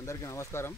అందరికీ నమస్కారం.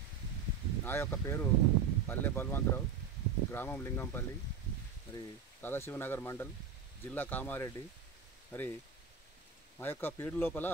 నా యొక్క పేరు పల్లె బల్వంతరావు, గ్రామం లింగంపల్లి, మరి సదాశివనగర్ మండల్, జిల్లా కామారెడ్డి. మరి మా యొక్క ఫీల్డ్ లోపల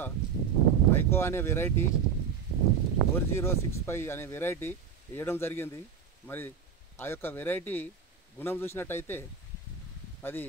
మైకో అనే వెరైటీ 4065 అనే వెరైటీ వేయడం జరిగింది. మరి ఆ యొక్క వెరైటీ గుణం చూసినట్టయితే అది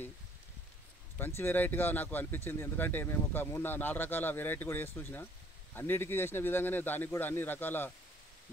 మంచి వెరైటీగా నాకు అనిపించింది. ఎందుకంటే మేము ఒక 3-4 రకాల వెరైటీ కూడా వేసి చూసిన, అన్నిటికీ చేసిన విధంగానే దానికి కూడా అన్ని రకాల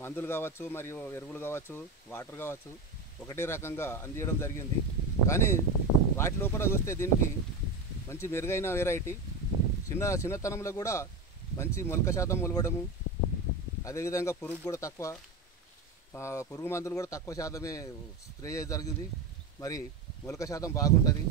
మందులు కావచ్చు, మరియు ఎరువులు కావచ్చు, వాటర్ కావచ్చు, ఒకటే రకంగా అందించడం జరిగింది. కానీ వాటి లోపల చూస్తే దీనికి మంచి మెరుగైన వెరైటీ, చిన్నతనంలో కూడా మంచి మొలక శాతం మొలవడము, అదేవిధంగా పురుగు కూడా తక్కువ, పురుగు మందులు కూడా తక్కువ శాతమే స్ప్రే చేయడం జరిగింది. మరి మొలక శాతం బాగుంటుంది,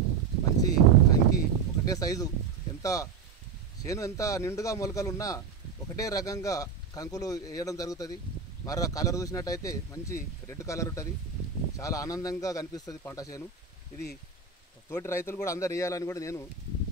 మంచి కంకి ఒకటే సైజు, చేను ఎంత నిండుగా మొలకలు ఉన్నా ఒకటే రకంగా కంకులు వేయడం జరుగుతుంది. మరో కలర్ చూసినట్టయితే మంచి రెడ్ కలర్ ఉంటుంది, చాలా ఆనందంగా కనిపిస్తుంది పంట చేను. ఇది తోటి రైతులు కూడా అందరు వేయాలని కూడా నేను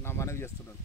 నా మనవి చేస్తున్నాను.